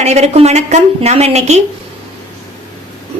அனைவருக்கும் வணக்கம். நாம இன்னைக்கு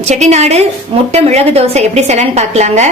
செட்டிநாடு முட்டை மிளகு தோசை எப்படி செய்யலாம்னு பார்க்கலாங்க.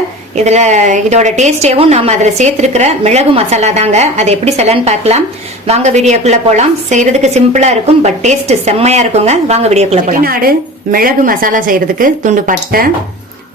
இதோட டேஸ்டேவும் நாம அதுல சேர்த்திருக்கிற மிளகு மசாலா தாங்க. அதை எப்படி செய்யலாம்னு பார்க்கலாம். வாங்க வீடியோக்குள்ள போலாம். செய்யறதுக்கு சிம்பிளா இருக்கும், பட் டேஸ்ட் செம்மையா இருக்குங்க. வாங்க வீடியோக்குள்ள போலாம். செட்டிநாடு மிளகு மசாலா செய்யறதுக்கு துண்டு பட்டை,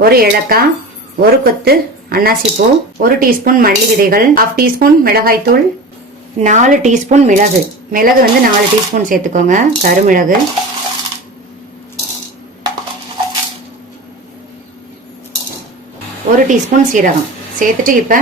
ஒரு ஏலக்காய், ஒரு கொத்து அன்னாசி பூ, 1 டீஸ்பூன் மல்லி விதைகள், 1/2 டீஸ்பூன் மிளகாய் தூள், 4 டீஸ்பூன் மிளகு. மிளகு வந்து 4 டீஸ்பூன் சேர்த்துக்கோங்க. கருமிளகு, 1 டீஸ்பூன் சீரகம் சேர்த்துட்டு இப்ப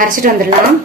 அரைச்சிட்டு வந்துடலாம்.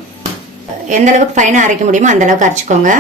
எந்த அளவுக்கு ஃபைனா அரைக்க முடியுமோ அந்த அளவுக்கு அரைச்சிக்கோங்க.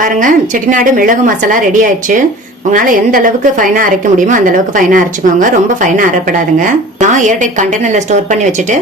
பாருங்க, செட்டிநாடு மிளகு மசாலா ரெடி ஆயிடுச்சு. உங்களால எந்த அளவுக்கு ஃபைனா அரைக்க முடியுமோ அந்த அளவுக்கு ஃபைனா அரைச்சுக்கோங்க. ரொம்ப ஃபைனா அரைப்படாதுங்க. நான் ஏர்டைட் கண்டெய்னர்ல ஸ்டோர் பண்ணி வச்சுட்டு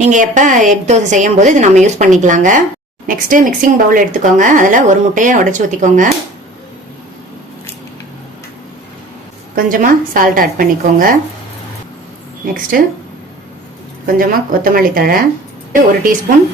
நீங்க எப்ப எக் தோசை செய்யும் போது இது நம்ம யூஸ் பண்ணிக்கலாங்க. நெக்ஸ்ட் மிக்சிங் பவுல் எடுத்துக்கோங்க. அதுல ஒரு முட்டையை உடைச்சு ஊத்திக்கோங்க. கொஞ்சமா சால்ட் ஆட் பண்ணிக்கோங்க. நெக்ஸ்ட் கொஞ்சமா கொத்தமல்லி தழை, 1 டீஸ்பூன்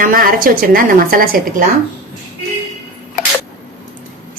நம்ம அரைச்சு வச்சிருந்த அந்த மசாலா சேர்த்துக்கலாம்.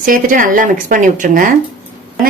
சேர்த்துட்டு நல்லா மிக்ஸ் பண்ணி விட்டுருங்க.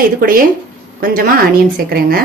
இது கூடயே கொஞ்சமா ஆனியன் சேர்க்குறேங்க.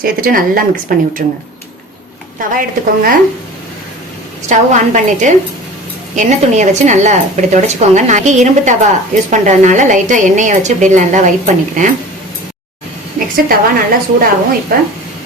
சேர்த்துட்டு நல்லா மிக்ஸ் பண்ணி விட்டுருங்க. தவா எடுத்துக்கோங்க. ஸ்டவ் ஆன் பண்ணிட்டு எண்ணெய் துணியை வச்சு நல்லா இப்படி தொடச்சிக்கோங்க. நான் இரும்பு தவா யூஸ் பண்றதுனால லைட்டா எண்ணெயை வச்சு இப்படி நல்லா வைப் பண்ணிக்கிறேன். நெக்ஸ்ட் தவா நல்லா சூடாகும். இப்ப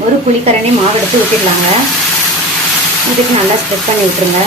ஒரு புளிக்கரணி மாவு எடுத்து ஊற்றிடலாங்க. இதுக்கு நல்லா ஸ்ப்ரெட் பண்ணி விட்டுருங்க.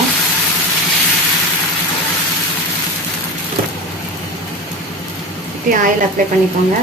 ஆயில் அப்ளை பண்ணிக்கோங்க.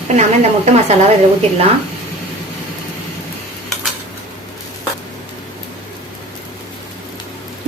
இப்போ நம்ம இந்த முட்டை மசாலாவை இதில் ஊற்றிடலாம்.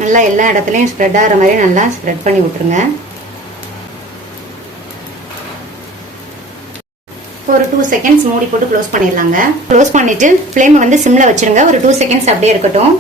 நல்லா எல்லா இடத்துலையும் ஸ்ப்ரெட் ஆகிற மாதிரி நல்லா ஸ்ப்ரெட் பண்ணி விட்டுருங்க. ஒரு 2 செகண்ட்ஸ் மூடி போட்டு க்ளோஸ் பண்ணிடலாங்க. க்ளோஸ் பண்ணிட்டு ஃப்ளேமை வந்து சிம்ல வச்சிருங்க. ஒரு 2 செகண்ட்ஸ் அப்படியே இருக்கட்டும்.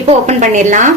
இப்போ ஓப்பன் பண்ணிடலாம்.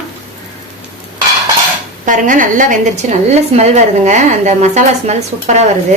பாருங்க, நல்லா வெந்துருச்சு. நல்ல ஸ்மெல் வருதுங்க. அந்த மசாலா ஸ்மெல் சூப்பரா வருது.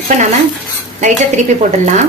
இப்போ நம்ம லைட்டா திருப்பி போட்டுடலாம்.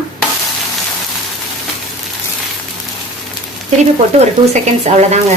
திருப்பி போட்டு ஒரு 2 செகண்ட்ஸ் அவ்வளவுதாங்க.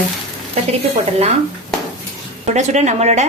இப்போ திருப்பி போட்டுடலாம். சுட சுட நம்மளோட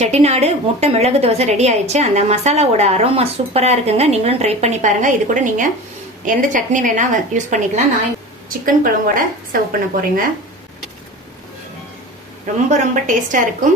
செட்டிநாடு முட்டை மிளகு தோசை ரெடி ஆயிடுச்சு. அந்த மசாலாவோட அரோமா சூப்பரா இருக்குங்க. நீங்களும் ட்ரை பண்ணி பாருங்க. இது கூட நீங்க எந்த சட்னி வேணா யூஸ் பண்ணிக்கலாம். நான் சிக்கன் குழம்போட சர்வ் பண்ண போறேங்க. ரொம்ப ரொம்ப டேஸ்டா இருக்கும்.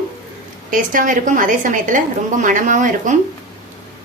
டேஸ்டாவும் இருக்கும், அதே சமயத்துல ரொம்ப மணமாவும் இருக்கும்.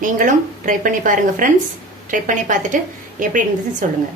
நீங்களும் ட்ரை பண்ணி பாருங்க ஃப்ரெண்ட்ஸ். ட்ரை பண்ணி பார்த்துட்டு எப்படி இருந்துச்சுன்னு சொல்லுங்க.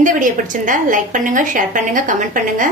இந்த வீடியோ பிடிச்சிருந்தா லைக் பண்ணுங்க, ஷேர் பண்ணுங்க, கமெண்ட் பண்ணுங்க.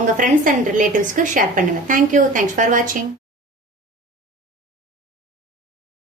உங்க ஃப்ரெண்ட்ஸ் அண்ட் ரிலேட்டிவ்ஸ்க்கு ஷேர் பண்ணுங்க. தேங்க்யூ. தேங்க்ஸ் ஃபார் வாட்சிங்.